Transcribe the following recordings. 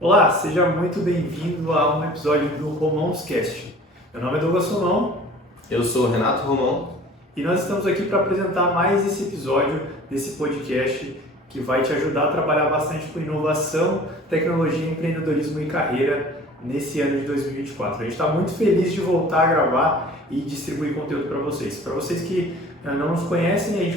Olá, seja muito bem-vindo a um episódio do Romãoscast. Meu nome é Douglas Romão Eu sou o Renato Romão. e nós estamos aqui para apresentar mais esse episódio desse podcast que vai te ajudar a trabalhar bastante com inovação, tecnologia, empreendedorismo e carreira nesse ano de 2024. A gente está muito feliz de voltar a gravar e distribuir conteúdo para vocês. Para vocês que não nos conhecem, a gente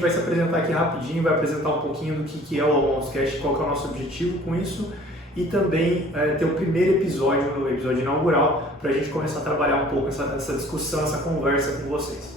vai se apresentar aqui rapidinho, vai apresentar um pouquinho do que é o Romãoscast, qual que é o nosso objetivo com isso. E também ter o primeiro episódio, o episódio inaugural, para a gente começar a trabalhar um pouco essa discussão, essa conversa com vocês.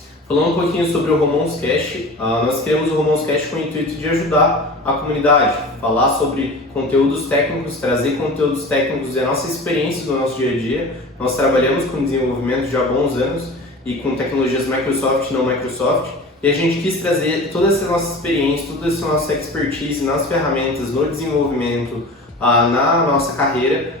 Falando um pouquinho sobre o Romãoscast, nós criamos o Romãoscast com o intuito de ajudar a comunidade, falar sobre conteúdos técnicos, trazer conteúdos técnicos e a nossa experiência do nosso dia a dia. Nós trabalhamos com desenvolvimento já há bons anos e com tecnologias Microsoft e não Microsoft, e a gente quis trazer toda essa nossa experiência, toda essa nossa expertise nas ferramentas, no desenvolvimento, na nossa carreira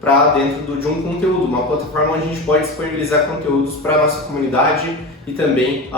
para dentro de um conteúdo, uma plataforma onde a gente pode disponibilizar conteúdos para a nossa comunidade e também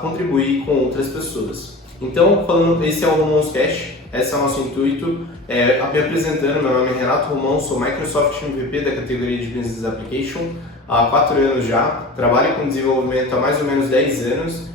contribuir com outras pessoas. Então, esse é o Romãoscast, esse é o nosso intuito. Me apresentando, meu nome é Renato Romão, sou Microsoft MVP da categoria de Business Application há 4 anos já, trabalho com desenvolvimento há mais ou menos 10 anos,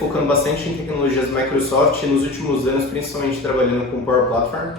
focando bastante em tecnologias Microsoft e nos últimos anos principalmente trabalhando com Power Platform.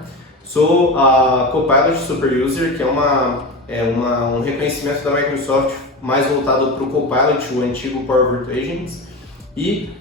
Sou a Copilot Super User, que é um reconhecimento da Microsoft mais voltado para o Copilot, o antigo Power Virtual Agents, e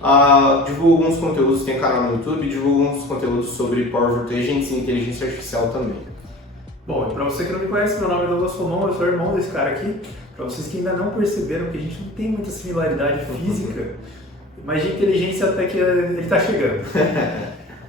divulgo alguns conteúdos, tem canal no YouTube, divulgo alguns conteúdos sobre Power Virtual Agents e inteligência artificial também. Bom, e para você que não me conhece, meu nome é Douglas Romão, eu sou irmão desse cara aqui. Para vocês que ainda não perceberam que a gente não tem muita similaridade física, mas de inteligência até que ele está chegando.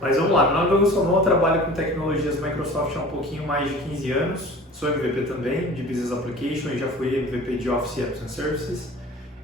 Mas vamos lá, meu nome é Douglas Romão, eu trabalho com tecnologias Microsoft há um pouquinho mais de 15 anos, sou MVP também de Business Application e já fui MVP de Office Apps and Services.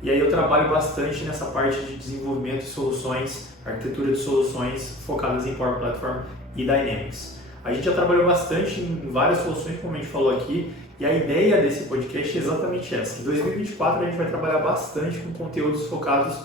E aí eu trabalho bastante nessa parte de desenvolvimento de soluções, arquitetura de soluções focadas em Power Platform e Dynamics. A gente já trabalhou bastante em várias soluções, como a gente falou aqui, e a ideia desse podcast é exatamente essa. Em 2024 a gente vai trabalhar bastante com conteúdos focados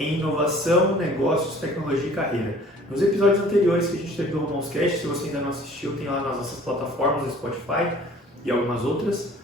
em inovação, negócios, tecnologia e carreira. Nos episódios anteriores que a gente teve do Romãoscast, se você ainda não assistiu, tem lá nas nossas plataformas, no Spotify e algumas outras.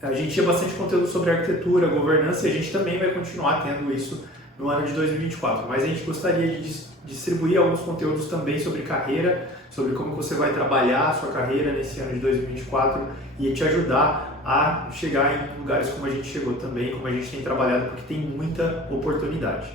A gente tinha bastante conteúdo sobre arquitetura, governança e a gente também vai continuar tendo isso no ano de 2024. Mas a gente gostaria de distribuir alguns conteúdos também sobre carreira, sobre como você vai trabalhar a sua carreira nesse ano de 2024 e te ajudar a chegar em lugares como a gente chegou também, como a gente tem trabalhado, porque tem muita oportunidade.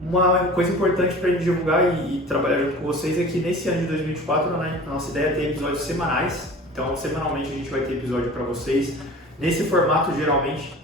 Uma coisa importante para a gente divulgar e trabalhar junto com vocês é que nesse ano de 2024 a nossa ideia é ter episódios semanais. Então, semanalmente a gente vai ter episódio para vocês nesse formato, geralmente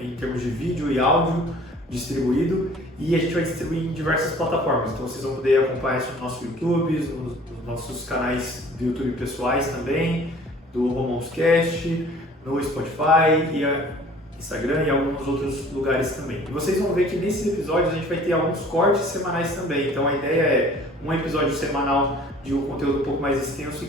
em termos de vídeo e áudio distribuído, e a gente vai distribuir em diversas plataformas. Então, vocês vão poder acompanhar isso no nosso YouTube, nos nossos canais do YouTube pessoais também, do Romãoscast, no Spotify e Instagram e alguns outros lugares também. E vocês vão ver que nesses episódios a gente vai ter alguns cortes semanais também. Então a ideia é um episódio semanal de um conteúdo um pouco mais extenso e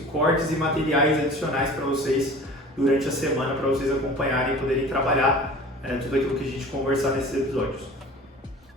cortes e materiais adicionais para vocês durante a semana, para vocês acompanharem e poderem trabalhar tudo aquilo que a gente conversar nesses episódios.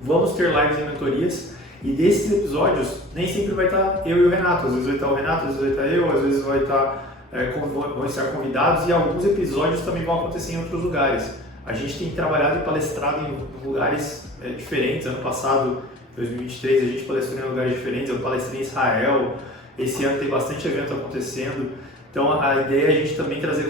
Vamos ter lives e mentorias, e desses episódios nem sempre vai estar eu e o Renato. Às vezes vai estar o Renato, às vezes vai estar eu, às vezes vão estar convidados, e alguns episódios também vão acontecer em outros lugares. A gente tem trabalhado e palestrado em lugares diferentes. Ano passado, 2023, a gente palestrou em lugares diferentes. Eu palestrei em Israel. Esse ano tem bastante evento acontecendo. Então, a ideia é a gente também trazer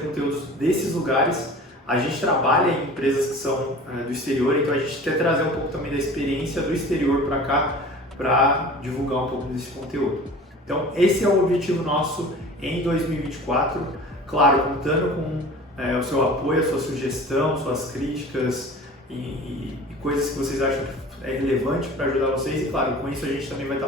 conteúdos desses lugares. A gente trabalha em empresas que são do exterior, então a gente quer trazer um pouco também da experiência do exterior para cá, para divulgar um pouco desse conteúdo. Então, esse é o objetivo nosso em 2024. Claro, contando com o seu apoio, a sua sugestão, suas críticas e coisas que vocês acham que é relevante para ajudar vocês. E claro, com isso a gente também vai estar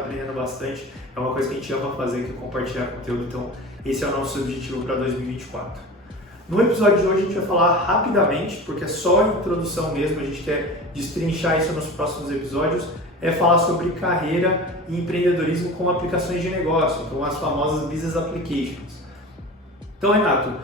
aprendendo bastante. É uma coisa que a gente ama fazer, que é compartilhar conteúdo. Então, esse é o nosso objetivo para 2024. No episódio de hoje a gente vai falar rapidamente, porque é só a introdução mesmo, a gente quer destrinchar isso nos próximos episódios, é falar sobre carreira e empreendedorismo com aplicações de negócio, então as famosas Business Applications. Então, Renato,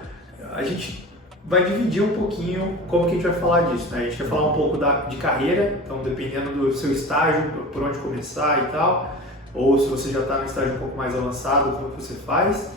a gente vai dividir um pouquinho como que a gente vai falar disso, né? A gente vai falar um pouco de carreira, então dependendo do seu estágio, por onde começar e tal, ou se você já está no estágio um pouco mais avançado, como que você faz.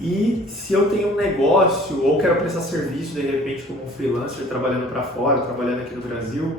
E se eu tenho um negócio ou quero prestar serviço de repente como um freelancer trabalhando para fora, trabalhando aqui no Brasil,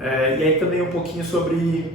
e aí também um pouquinho sobre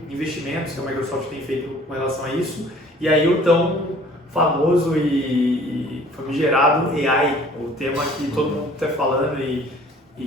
investimentos que a Microsoft tem feito com relação a isso, e aí o tão famoso e famigerado AI, o tema que todo mundo está falando e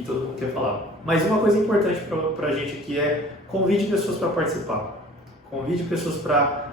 todo mundo quer falar. Mas uma coisa importante para a gente aqui é convide pessoas para participar, convide pessoas para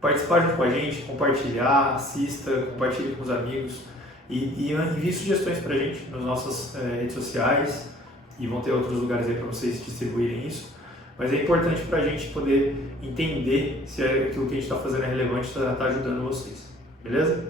participar junto com a gente, compartilhar, assista, compartilhe com os amigos e envie sugestões para a gente nas nossas redes sociais e vão ter outros lugares aí para vocês distribuírem isso. Mas é importante para a gente poder entender se aquilo que a gente está fazendo é relevante e está ajudando vocês, beleza?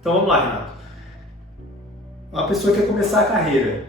Então vamos lá, Renato. Uma pessoa quer começar a carreira,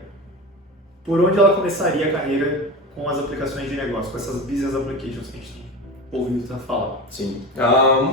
por onde ela começaria a carreira com as aplicações de negócio, com essas business applications que a gente tem ouvido tanto falar? Sim.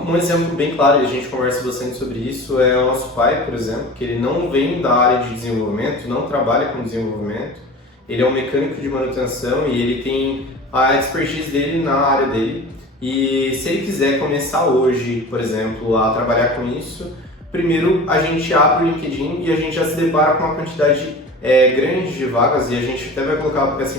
Um exemplo bem claro, e a gente conversa bastante sobre isso, é o nosso pai, por exemplo, que ele não vem da área de desenvolvimento, não trabalha com desenvolvimento, ele é um mecânico de manutenção e ele tem a expertise dele na área dele. E se ele quiser começar hoje, por exemplo, a trabalhar com isso, primeiro a gente abre o LinkedIn e a gente já se depara com uma quantidade grande de vagas, e a gente até vai colocar essa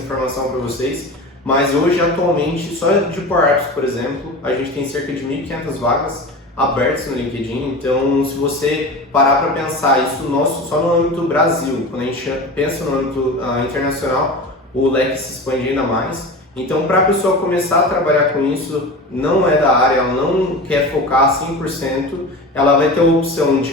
informação para vocês. Mas hoje, atualmente, só de Power Apps, por exemplo, a gente tem cerca de 1.500 vagas abertas no LinkedIn. Então, se você parar para pensar isso só no âmbito Brasil, quando a gente pensa no âmbito internacional, o leque se expande ainda mais. Então, para a pessoa começar a trabalhar com isso, não é da área, ela não quer focar 100%, ela vai ter a opção de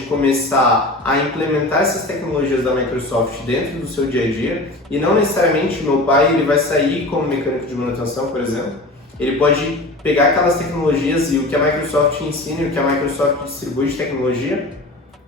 começar a implementar essas tecnologias da Microsoft dentro do seu dia a dia, e não necessariamente meu pai ele vai sair como mecânico de manutenção, por exemplo. Ele pode pegar aquelas tecnologias e o que a Microsoft ensina e o que a Microsoft distribui de tecnologia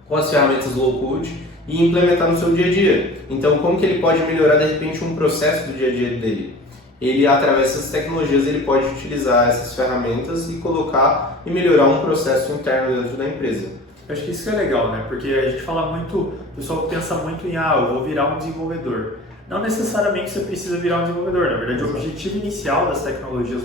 com as ferramentas low-code e implementar no seu dia a dia. Então, como que ele pode melhorar de repente um processo do dia a dia dele? Ele, através dessas tecnologias, ele pode utilizar essas ferramentas e colocar e melhorar um processo interno dentro da empresa. Eu acho que isso que é legal, né? Porque a gente fala muito, o pessoal pensa muito em, eu vou virar um desenvolvedor. Não necessariamente você precisa virar um desenvolvedor. Na verdade, o objetivo inicial das tecnologias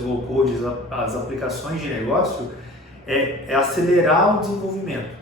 low-code, as aplicações de negócio, é acelerar o desenvolvimento.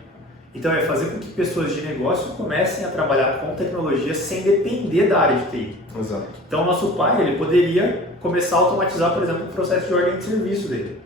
Então, é fazer com que pessoas de negócio comecem a trabalhar com tecnologia sem depender da área de TI. Exato. Então, o nosso pai ele poderia começar a automatizar, por exemplo, o processo de ordem de serviço dele.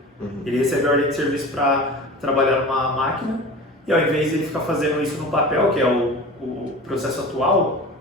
Ele recebe a ordem de serviço para trabalhar numa máquina e, ao invés de ele ficar fazendo isso no papel, que é o processo atual,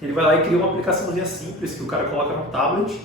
ele vai lá e cria uma aplicaçãozinha simples que o cara coloca no tablet,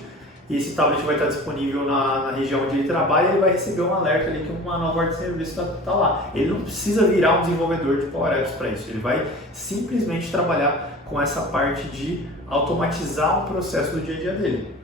e esse tablet vai estar disponível na região onde ele trabalha e ele vai receber um alerta ali que uma nova ordem de serviço está lá. Ele não precisa virar um desenvolvedor de Power Apps para isso, ele vai simplesmente trabalhar com essa parte de automatizar o processo do dia a dia dele.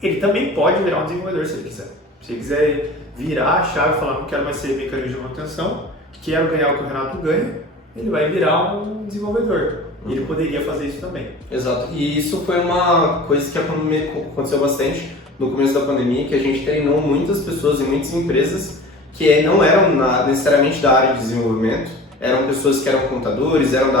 Ele também pode virar um desenvolvedor se ele quiser. Se ele quiser virar a chave e falar, não quero mais ser mecânico de manutenção, quero ganhar o que o Renato ganha, ele vai virar um desenvolvedor. E ele poderia fazer isso também. Exato. E isso foi uma coisa que aconteceu bastante no começo da pandemia, que a gente treinou muitas pessoas e muitas empresas que não eram necessariamente da área de desenvolvimento, eram pessoas que eram contadores, eram da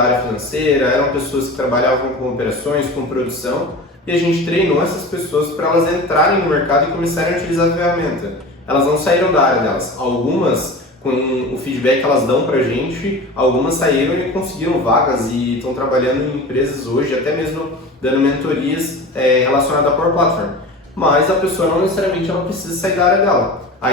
área financeira, eram pessoas que trabalhavam com operações, com produção, e a gente treinou essas pessoas para elas entrarem no mercado e começarem a utilizar a ferramenta. Elas não saíram da área delas. Algumas, com o feedback que elas dão pra gente, algumas saíram e conseguiram vagas e estão trabalhando em empresas hoje, até mesmo dando mentorias relacionadas à Power Platform. Mas a pessoa não necessariamente ela precisa sair da área dela. A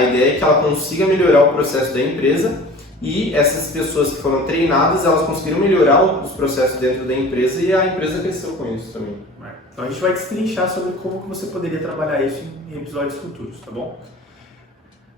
ideia é que ela consiga melhorar o processo da empresa, e essas pessoas que foram treinadas, elas conseguiram melhorar os processos dentro da empresa e a empresa cresceu com isso também. Então a gente vai destrinchar sobre como que você poderia trabalhar isso em episódios futuros, tá bom?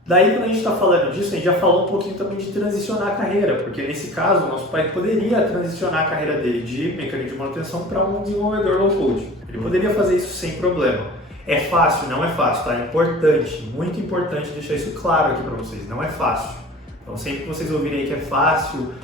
Daí, quando a gente está falando disso, a gente já falou um pouquinho também de transicionar a carreira, porque nesse caso, o nosso pai poderia transicionar a carreira dele de mecânico de manutenção para um desenvolvedor low-code. Ele poderia fazer isso sem problema. É fácil? Não é fácil, tá? É importante, muito importante deixar isso claro aqui para vocês, não é fácil. Então, sempre que vocês ouvirem aí que é fácil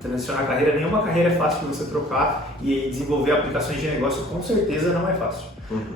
transicionar a carreira, nenhuma carreira é fácil de você trocar e desenvolver aplicações de negócio, com certeza não é fácil.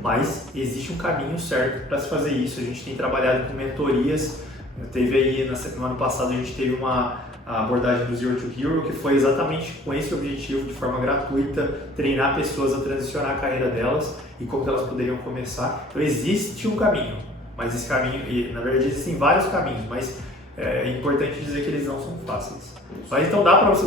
Mas existe um caminho certo para se fazer isso. A gente tem trabalhado com mentorias. Teve aí, no ano passado, a gente teve uma abordagem do Zero to Hero, que foi exatamente com esse objetivo, de forma gratuita, treinar pessoas a transicionar a carreira delas e como que elas poderiam começar. Então existe um caminho, mas esse caminho, e na verdade existem vários caminhos, mas é importante dizer que eles não são fáceis. Mas então dá para você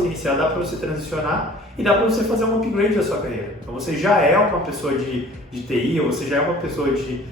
iniciar, dá para você transicionar e dá para você fazer um upgrade da sua carreira. Então você já é uma pessoa de TI, ou você já é uma pessoa de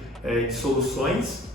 soluções.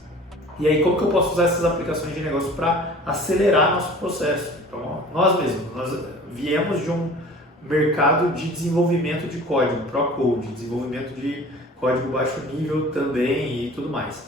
E aí como que eu posso usar essas aplicações de negócio para acelerar nosso processo? Então nós viemos de um mercado de desenvolvimento de código, Pro-Code, desenvolvimento de código baixo nível também e tudo mais.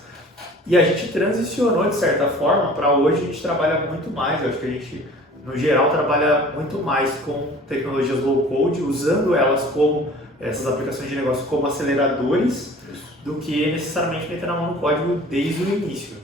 E a gente transicionou de certa forma para hoje a gente trabalha muito mais, eu acho que a gente no geral trabalha muito mais com tecnologias low-code, usando elas como, essas aplicações de negócio como aceleradores, do que necessariamente meter na mão no código desde o início.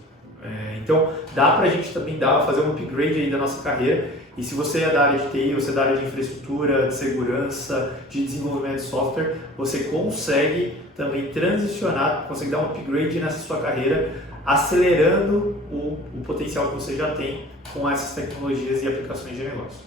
Então dá para a gente também fazer um upgrade aí da nossa carreira, e se você é da área de TI, você é da área de infraestrutura, de segurança, de desenvolvimento de software, você consegue também transicionar, consegue dar um upgrade nessa sua carreira, acelerando o potencial que você já tem com essas tecnologias e aplicações de negócio.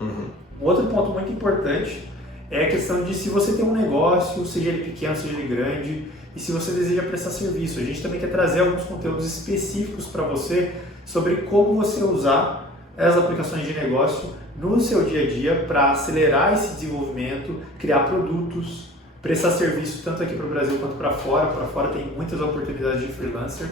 Um outro ponto muito importante é a questão de se você tem um negócio, seja ele pequeno, seja ele grande, e se você deseja prestar serviço. A gente também quer trazer alguns conteúdos específicos para você sobre como você usar as aplicações de negócio no seu dia a dia para acelerar esse desenvolvimento, criar produtos, prestar serviço tanto aqui para o Brasil quanto para fora. Para fora tem muitas oportunidades de freelancer.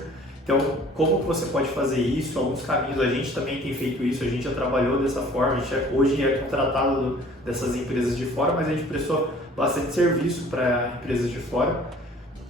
Então, como que você pode fazer isso? Alguns caminhos, a gente também tem feito isso, a gente já trabalhou dessa forma, a gente hoje é contratado dessas empresas de fora, mas a gente prestou bastante serviço para empresas de fora.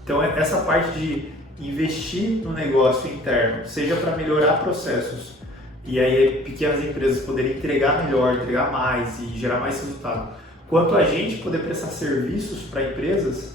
Então, essa parte de investir no negócio interno, seja para melhorar processos, e aí pequenas empresas poderem entregar melhor, entregar mais e gerar mais resultado, quanto a gente poder prestar serviços para empresas,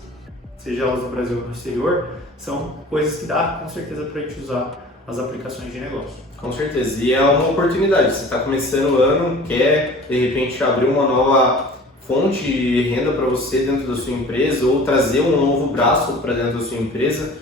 seja elas no Brasil ou no exterior, são coisas que dá com certeza para a gente usar as aplicações de negócio. Com certeza, e é uma oportunidade. Você está começando o ano, quer de repente abrir uma nova fonte de renda para você dentro da sua empresa ou trazer um novo braço para dentro da sua empresa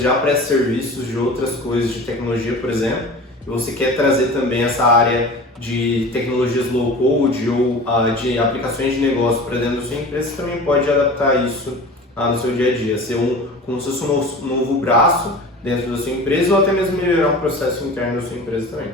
já presta serviços de outras coisas, de tecnologia, por exemplo, e você quer trazer também essa área de tecnologias low-code ou de aplicações de negócio para dentro da sua empresa, você também pode adaptar isso no seu dia a dia, ser como se fosse um novo braço dentro da sua empresa ou até mesmo melhorar o processo interno da sua empresa também.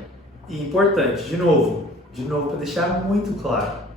E importante, de novo para deixar muito claro,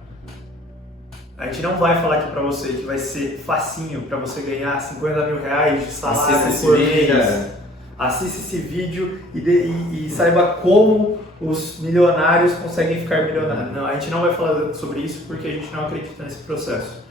a gente não vai falar aqui para você que vai ser facinho para você ganhar 50 mil reais de salário por mês. Assista esse vídeo e saiba como os milionários conseguem ficar milionários. Não, a gente não vai falar sobre isso porque a gente não acredita nesse processo.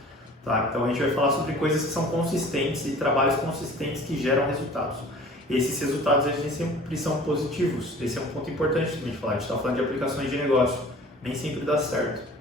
Tá? Então a gente vai falar sobre coisas que são consistentes e trabalhos consistentes que geram resultados. Esses resultados eles nem sempre são positivos. Esse é um ponto importante também de falar. A gente está falando de aplicações de negócio. Nem sempre dá certo.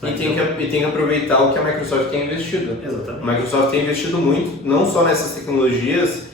Tá? E tem que aproveitar o que a Microsoft tem investido. Exatamente. A Microsoft tem investido muito, não só nessas tecnologias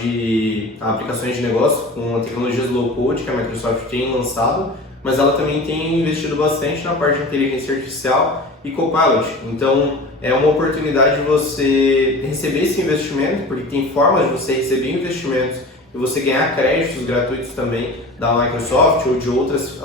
de aplicações de negócio, com tecnologias low-code que a Microsoft tem lançado, mas ela também tem investido bastante na parte de inteligência artificial e Copilot. Então, é uma oportunidade de você receber esse investimento, porque tem formas de você receber investimentos e você ganhar créditos gratuitos também da Microsoft ou de outras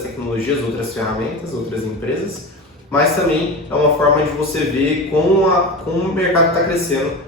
tecnologias, outras ferramentas, outras empresas, mas também é uma forma de você ver como o mercado está crescendo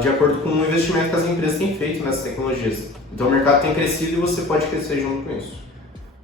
de acordo com o investimento que as empresas têm feito nessas tecnologias. Então o mercado tem crescido e você pode crescer junto com isso.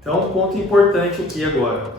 Então, um ponto importante aqui agora.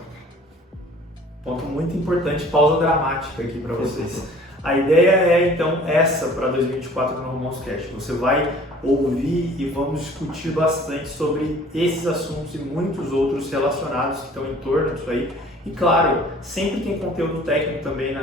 Ponto muito importante, pausa dramática aqui para vocês. A ideia é, então, essa para 2024 no Romãos Cash. Você vai ouvir e vamos discutir bastante sobre esses assuntos e muitos outros relacionados que estão em torno disso aí. E, claro, sempre tem conteúdo técnico também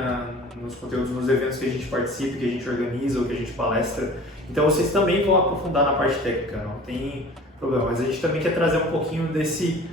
nos conteúdos, nos eventos que a gente participa, que a gente organiza ou que a gente palestra. Então, vocês também vão aprofundar na parte técnica, não tem problema. Mas a gente também quer trazer um pouquinho desse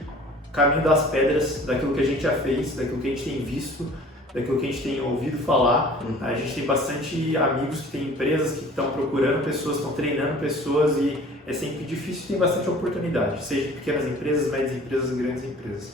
caminho das pedras, daquilo que a gente já fez, daquilo que a gente tem visto, daquilo que a gente tem ouvido falar. A gente tem bastante amigos que têm empresas que estão procurando pessoas, estão treinando pessoas e é sempre difícil, tem bastante oportunidade, seja pequenas empresas, médias empresas, grandes empresas.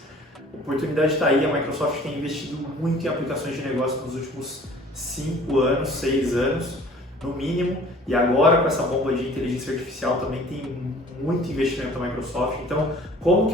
A oportunidade está aí, a Microsoft tem investido muito em aplicações de negócio nos últimos 5 anos, 6 anos, no mínimo, e agora com essa bomba de inteligência artificial também tem muito investimento da Microsoft. Então, como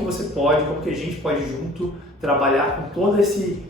que a gente pode junto trabalhar com todo esse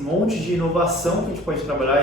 monte de inovação que a gente pode trabalhar,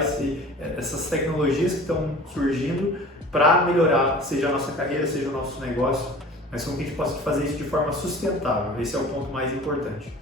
essas tecnologias que estão surgindo para melhorar, seja a nossa carreira, seja o nosso negócio, mas como que a gente possa fazer isso de forma sustentável. Esse é o ponto mais importante,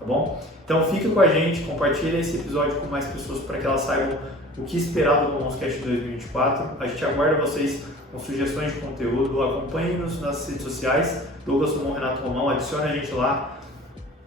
tá bom? Então fica com a gente, compartilha esse episódio com mais pessoas para que elas saibam o que esperar do RomonScast 2024. A gente aguarda vocês com sugestões de conteúdo, acompanhe-nos nas redes sociais, Douglas Romão, Renato Romão, adicione a gente lá,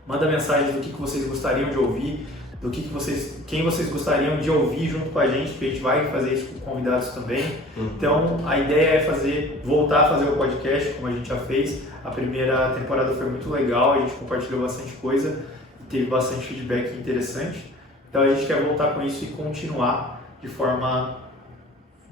manda mensagens do que vocês gostariam de ouvir, quem vocês gostariam de ouvir junto com a gente, porque a gente vai fazer isso com convidados também. Então a ideia é voltar a fazer o podcast, como a gente já fez. A primeira temporada foi muito legal, a gente compartilhou bastante coisa, teve bastante feedback interessante. Então a gente quer voltar com isso e continuar de forma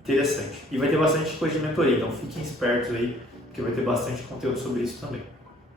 interessante. E vai ter bastante coisa de mentoria, então fiquem espertos aí, porque vai ter bastante conteúdo sobre isso também.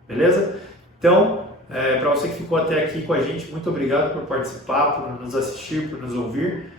Beleza? Então, para você que ficou até aqui com a gente, muito obrigado por participar, por nos assistir, por nos ouvir.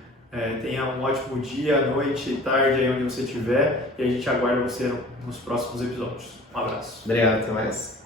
Tenha um ótimo dia, noite, tarde, aí onde você estiver, e a gente aguarda você nos próximos episódios. Um abraço. Obrigado, até mais.